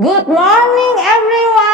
Good morning, everyone!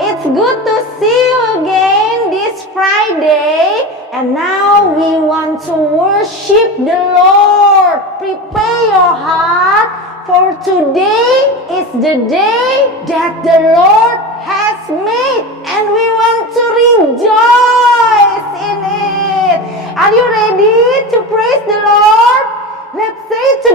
It's good to see you again this Friday. And now we want to worship the Lord. Prepare your heart, for today is the day that the Lord has made. And we want to rejoice in it. Are you ready to praise the Lord? Let's say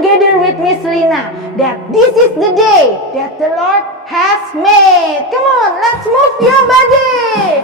together with Miss Lina that this is the day that the Lord has made. Come on, let's move your body.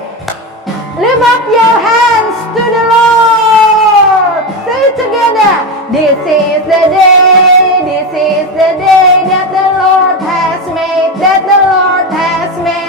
Lift up your hands to the Lord. Say it together. This is the day that the Lord has made, that the Lord has made.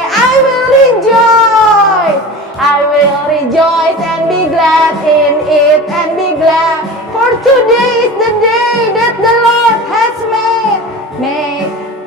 I will rejoice and be glad in it and be glad. For today is the day that the Lord has made.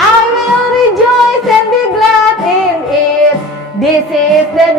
I will rejoice and be glad in it. This is the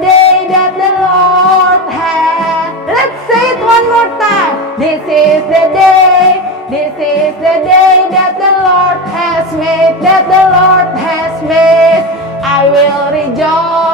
day that the Lord has. Let's say it one more time. This is the day that the Lord has made, that the Lord has made. I will rejoice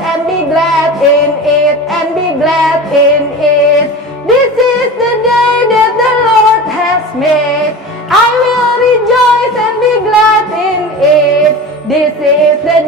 and be glad in it and be glad in it. This is the day that the Lord has made. I will rejoice and be glad in it. This is the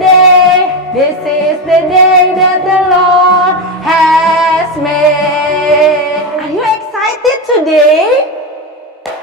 day that the Lord has made. Are you excited today?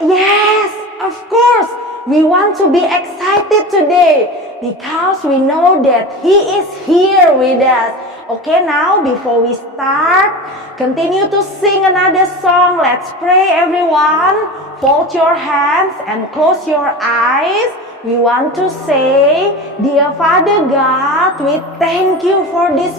Yes, of course. We want to be excited today because we know that He is here with us. Okay, now before we start, continue to sing another song. Let's pray, everyone. Fold your hands and close your eyes. We want to say, Dear Father God, we thank you for this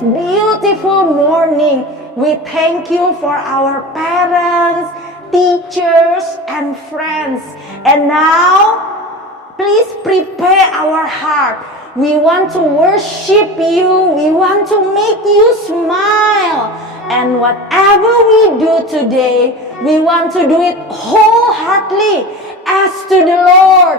beautiful morning. We thank you for our parents, teachers, and friends. And now, please prepare our heart. We want to worship you. We want to make you smile. And whatever we do today, we want to do it wholeheartedly as to the Lord.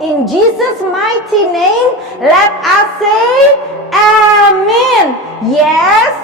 In Jesus' mighty name, let us say, Amen. Yes.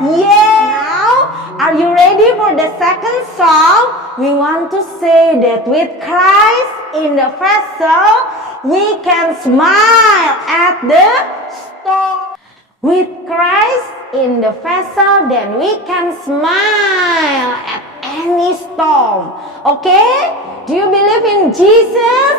Now, are you ready for the second song? We want to say that with Christ in the vessel, we can smile at the storm. With Christ in the vessel, then we can smile at any storm. Okay? Do you believe in Jesus?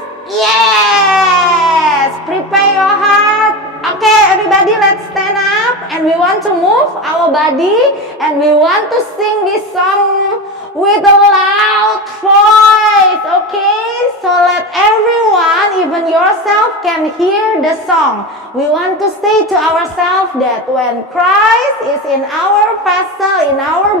Yes! Prepare your heart. Okay, everybody, let's stand up and we want to move our body and we want to sing this song with a loud voice. Okay, so let everyone, even yourself, can hear the song. We want to say to ourselves that when Christ is in our vessel, in our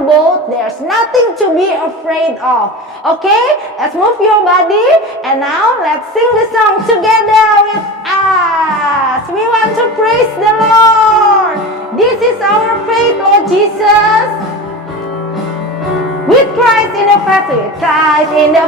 boat, there's nothing to be afraid of. Okay, let's move your body and now let's sing the song together with us. We want to praise the Lord. This is our faith, Lord Jesus. With Christ in the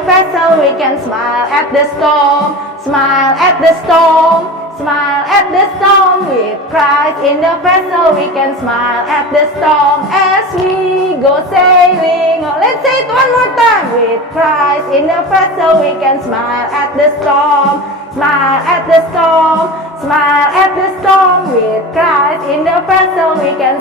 vessel, we can smile at the storm, smile at the storm, smile at the storm. With Christ in the vessel, we can smile at the storm as we go sailing. Oh, let's say it one more time. With Christ in the vessel, we can smile at the storm, smile at the storm, smile at the storm. With Christ in the vessel, we can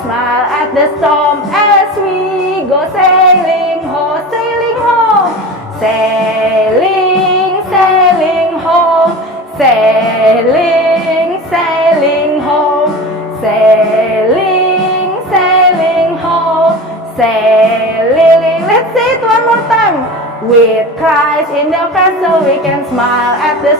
smile at the storm as we go sailing home, sailing home, sailing, sailing home, sailing, sailing home, sailing, sailing home, sailing. Let's say it one more time. With Christ in the vessel, we can smile at the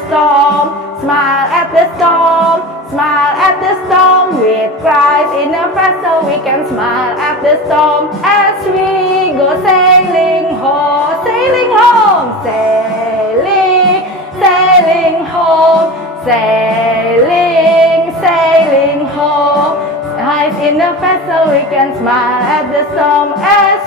storm, smile at the storm, smile at the storm. With Christ in the vessel, we can smile at the storm as we go sailing home, sailing home, sailing, sailing home, sailing, sailing home. Christ in the vessel, we can smile at the storm as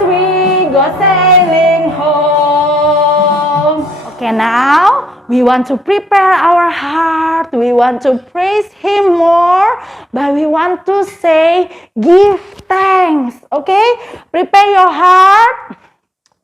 we go sailing home. Okay, now we want to prepare our heart. We want to praise Him more, but we want to say, give thanks. Okay, prepare your heart.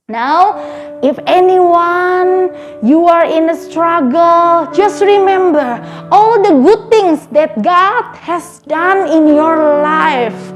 Now, if anyone you are in a struggle, just remember all the good things that God has done in your life.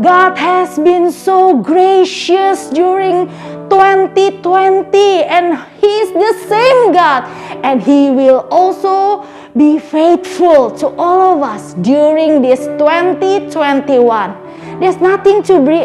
God has been so gracious during 2020, and He is the same God, and He will also be faithful to all of us during this 2021. There's nothing to be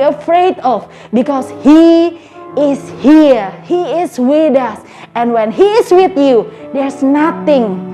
afraid of, because He is here. He is with us, and when He is with you, there's nothing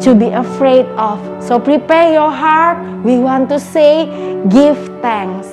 to be afraid of. So prepare your heart. We want to say, give thanks.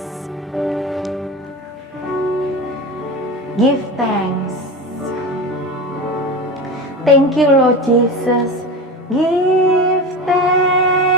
Give thanks. Thank you, Lord Jesus. Give thanks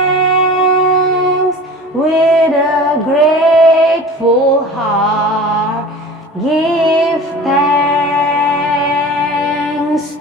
with a grateful heart. Give thanks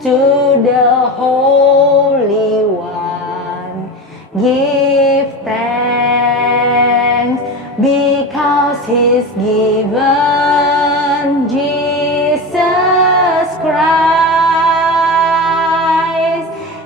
to the Holy One. Give thanks because He's given Jesus Christ,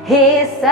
His Son.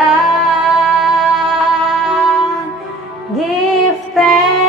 Give thanks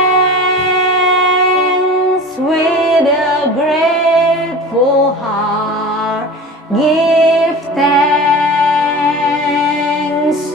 with a grateful heart. Give thanks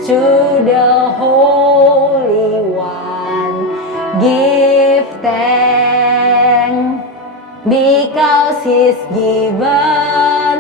to the Holy One. Give thanks because He's given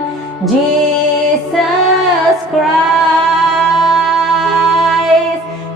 Jesus Christ,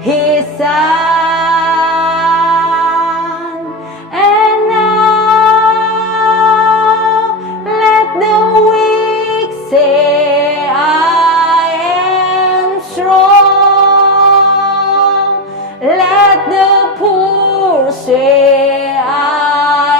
His Son. And now let the weak say, I am strong. Let the poor say, I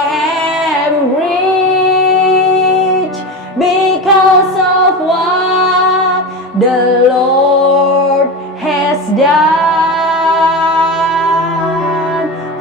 am rich, because of what the Lord has done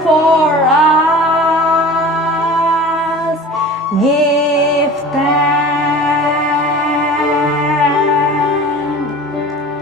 for us. Give thanks.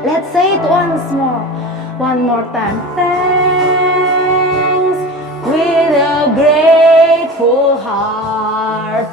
Let's say it one more time. Thanks with a grateful heart.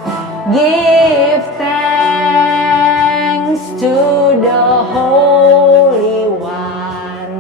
Give thanks to the Holy One.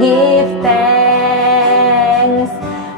Give thanks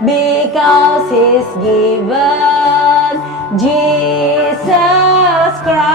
because He's given Jesus Christ,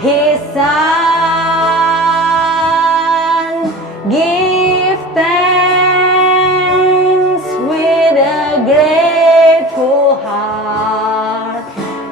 His Son. Give thanks with a grateful heart.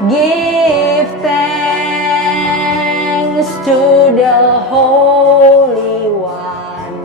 Give thanks to the Holy One.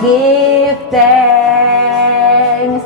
Give thanks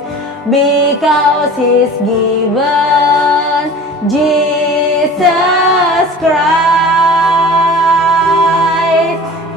because He's given Jesus Christ,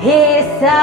His Son.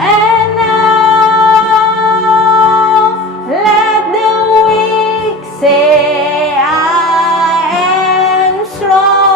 And now let the weak say, I am strong.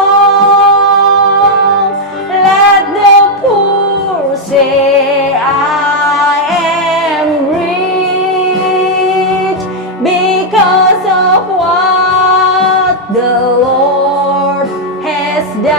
Let the poor say, I am rich, because of what the Lord has done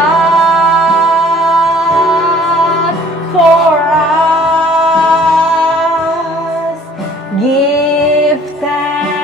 for us. Give thanks.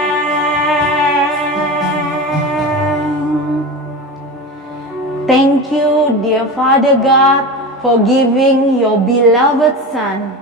Thank you, dear Father God, for giving your beloved Son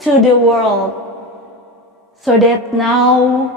to the world, so that now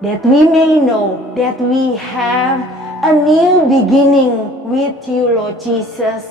that we may know that we have a new beginning with you, Lord Jesus.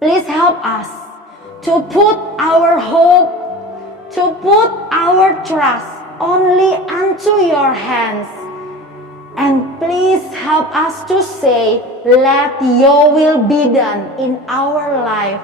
Please help us to put our hope, to put our trust only unto your hands. And please help us to say, let your will be done in our life.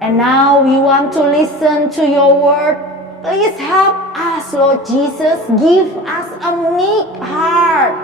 And now we want to listen to your word. Please help us, Lord Jesus. Give us a meek heart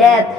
that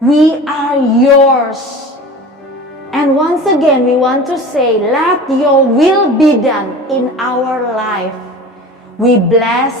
we are yours. And once again, we want to say, let your will be done in our life. We bless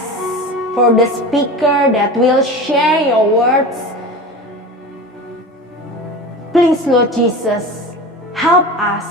for the speaker that will share your words. Please, Lord Jesus, help us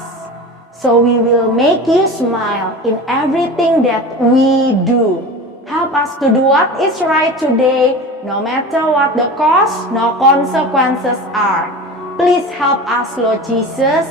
so we will make you smile in everything that we do. Help us to do what is right today, no matter what the cost, no consequences are. Please help us, Lord Jesus.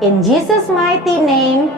In Jesus' mighty name,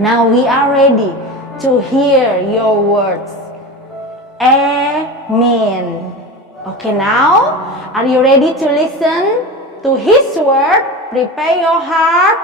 now we are ready to hear your words. Amen. Okay, now, are you ready to listen to His word? Prepare your heart.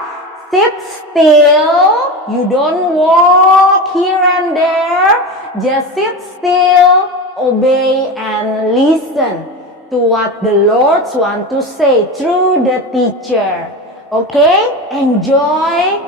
Sit still. You don't walk here and there. Just sit still, obey, and listen to what the Lord wants to say through the teacher. Okay? Enjoy.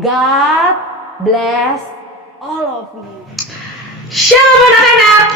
God bless all of you. Shalom anak-anak,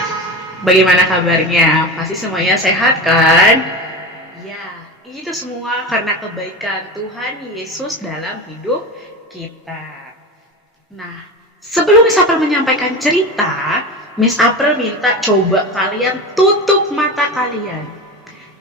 bagaimana kabarnya? Pasti semuanya sehat kan? Ya, itu semua karena kebaikan Tuhan Yesus dalam hidup kita. Nah, sebelum Miss April menyampaikan cerita, Miss April minta coba kalian tutup mata kalian.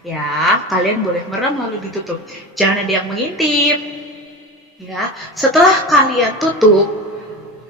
Ya, kalian boleh merem lalu ditutup. Jangan ada yang mengintip. Ya, setelah kalian tutup,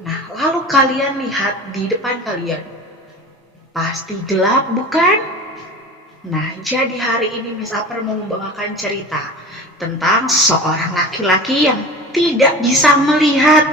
nah, lalu kalian lihat di depan kalian. Pasti gelap, bukan? Nah, jadi hari ini Miss April mau membawakan cerita tentang seorang laki-laki yang tidak bisa melihat.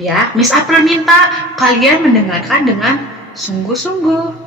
Ya, Miss April minta kalian mendengarkan dengan sungguh-sungguh.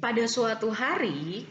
Pada suatu hari,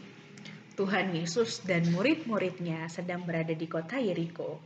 Tuhan Yesus dan murid-muridnya sedang berada di kota Yeriko.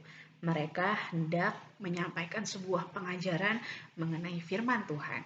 Mereka hendak menyampaikan sebuah pengajaran mengenai firman Tuhan.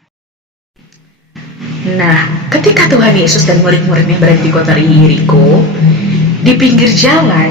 Nah, ketika Tuhan Yesus dan murid-muridnya berada di kota Yeriko, di pinggir jalan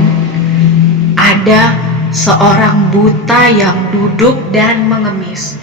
ada seorang buta yang duduk dan mengemis.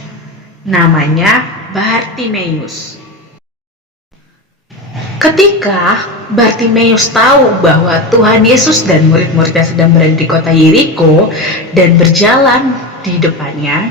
Namanya Bartimeus. Ketika Bartimeus tahu bahwa Tuhan Yesus dan murid-muridnya sedang berada di kota Yeriko dan berjalan di depannya,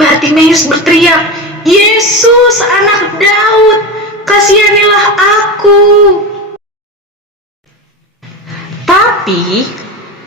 Bartimeus berteriak, "Yesus, anak Daud, kasihanilah aku." Tapi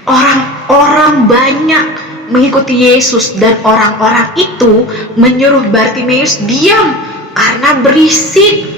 orang-orang banyak mengikuti Yesus dan orang-orang itu menyuruh Bartimeus diam karena berisik.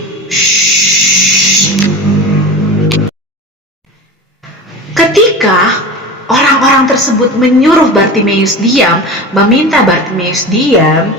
Ketika orang-orang tersebut menyuruh Bartimeus diam, meminta Bartimeus diam,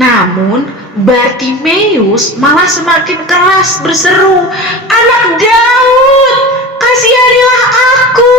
namun Bartimeus malah semakin keras berseru, "Anak Daud, kasihanilah aku."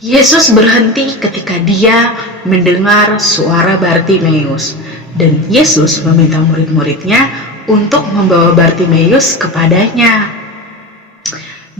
Yesus berhenti ketika dia mendengar suara Bartimeus, dan Yesus meminta murid-muridnya untuk membawa Bartimeus kepadanya.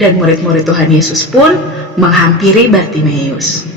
Dan murid-murid Tuhan Yesus pun menghampiri Bartimeus.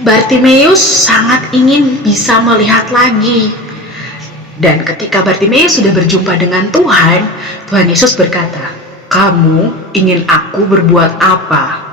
Bartimeus sangat ingin bisa melihat lagi. Dan ketika Bartimeus sudah berjumpa dengan Tuhan, Tuhan Yesus berkata, "Kamu ingin aku berbuat apa?"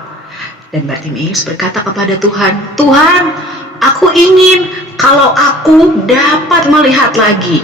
Dan Bartimeus berkata kepada Tuhan, "Tuhan, aku ingin kalau aku dapat melihat lagi."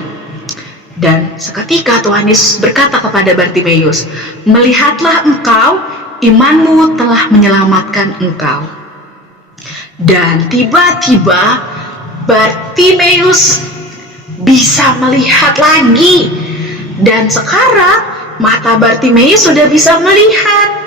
Dan seketika Tuhan Yesus berkata kepada Bartimeus, "Melihatlah engkau, imanmu telah menyelamatkan engkau." Dan tiba-tiba Bartimeus bisa melihat lagi. Dan sekarang mata Bartimeus sudah bisa melihat.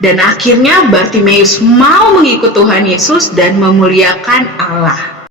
Dan akhirnya Bartimeus mau mengikut Tuhan Yesus dan memuliakan Allah.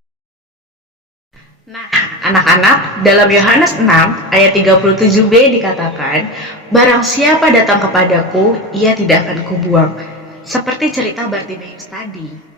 Nah, anak-anak, dalam Yohanes 6 ayat 37b dikatakan, "Barang siapa datang kepadaku, ia tidak akan kubuang." Seperti cerita Bartimeus tadi.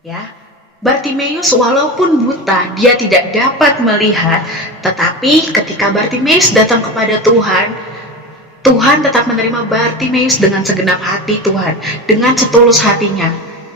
Ya. Bartimeus walaupun buta, dia tidak dapat melihat, tetapi ketika Bartimeus datang kepada Tuhan, Tuhan tetap menerima Bartimeus dengan segenap hati Tuhan, dengan setulus hatinya.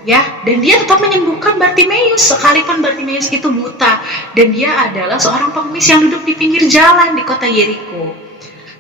Ya, dan dia tetap menyembuhkan Bartimeus sekalipun Bartimeus itu buta, dan dia adalah seorang pengemis yang duduk di pinggir jalan di kota Yeriko.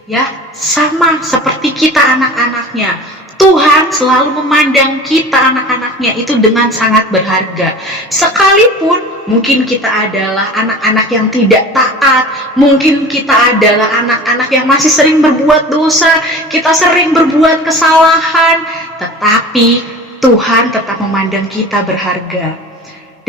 Ya, sama seperti kita anak-anaknya. Tuhan selalu memandang kita anak-anaknya itu dengan sangat berharga. Sekalipun mungkin kita adalah anak-anak yang tidak taat, mungkin kita adalah anak-anak yang masih sering berbuat dosa, kita sering berbuat kesalahan, tetapi Tuhan tetap memandang kita berharga.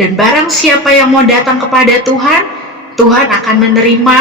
Dan barang siapa yang mau datang kepada Tuhan, Tuhan akan menerima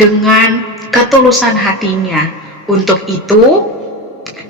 dengan ketulusan hatinya. Untuk itu,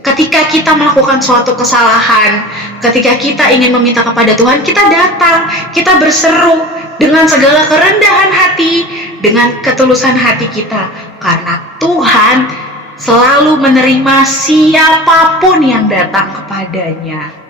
ketika kita melakukan suatu kesalahan, ketika kita ingin meminta kepada Tuhan, kita datang, kita berseru dengan segala kerendahan hati, dengan ketulusan hati kita. Karena Tuhan selalu menerima siapapun yang datang kepadanya.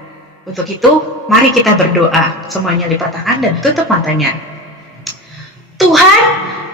Untuk itu, mari kita berdoa. Semuanya lipat tangan dan tutup matanya. Tuhan,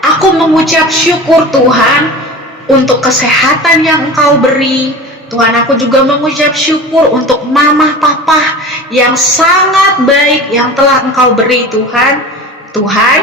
aku mengucap syukur Tuhan untuk kesehatan yang Engkau beri. Tuhan, aku juga mengucap syukur untuk mama papa yang sangat baik yang telah Engkau beri Tuhan. Tuhan,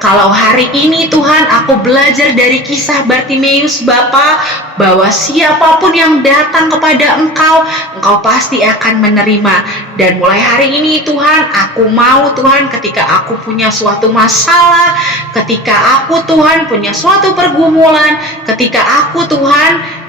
kalau hari ini Tuhan aku belajar dari kisah Bartimeus Bapa, bahwa siapapun yang datang kepada Engkau, Engkau pasti akan menerima. Dan mulai hari ini Tuhan, aku mau Tuhan, ketika aku punya suatu masalah, ketika aku Tuhan punya suatu pergumulan, ketika aku Tuhan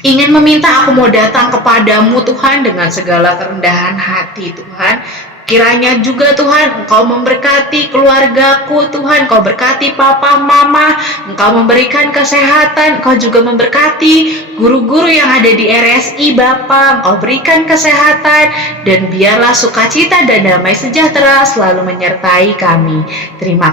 ingin meminta, aku mau datang kepadamu Tuhan dengan segala kerendahan hati Tuhan. Kiranya juga Tuhan Engkau memberkati keluargaku Tuhan, Engkau berkati papa, mama, Engkau memberikan kesehatan, Engkau juga memberkati guru-guru yang ada di RSI Bapa, Engkau berikan kesehatan, dan biarlah sukacita dan damai sejahtera selalu menyertai kami. Terima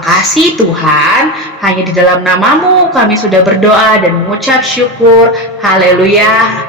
kasih Tuhan, hanya di dalam nama-Mu kami sudah berdoa dan mengucap syukur. Haleluya,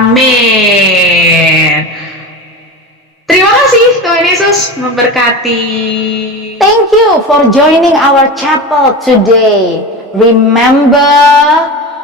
amin. Terima kasih, Tuhan Yesus memberkati. Thank you for joining our chapel today. Remember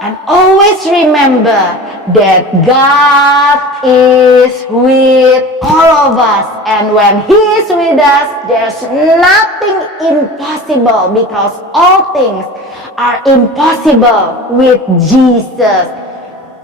and always remember that God is with all of us, and when He is with us, there's nothing impossible, because all things are impossible with Jesus.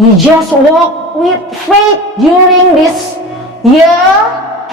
You just walk with faith during this year,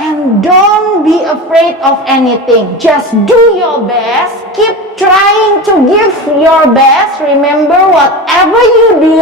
and don't be afraid of anything. Just do your best. Keep trying to give your best. Remember, whatever you do,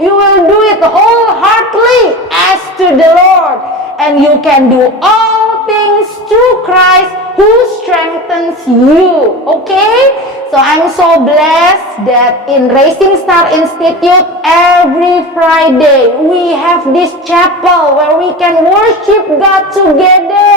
you will do it wholeheartedly as to the Lord. And you can do all things through Christ who strengthens you. Okay? So I'm so blessed that in Racing Star Institute, every Friday we have this chapel where we can worship God together,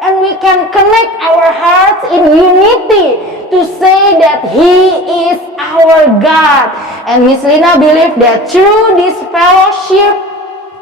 and we can connect our hearts in unity to say that He is our God. And Miss Lina believes that through this fellowship,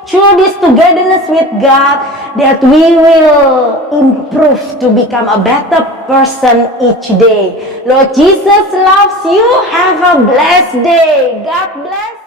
through this togetherness with God, that we will improve to become a better person each day. Lord Jesus loves you. Have a blessed day. God bless.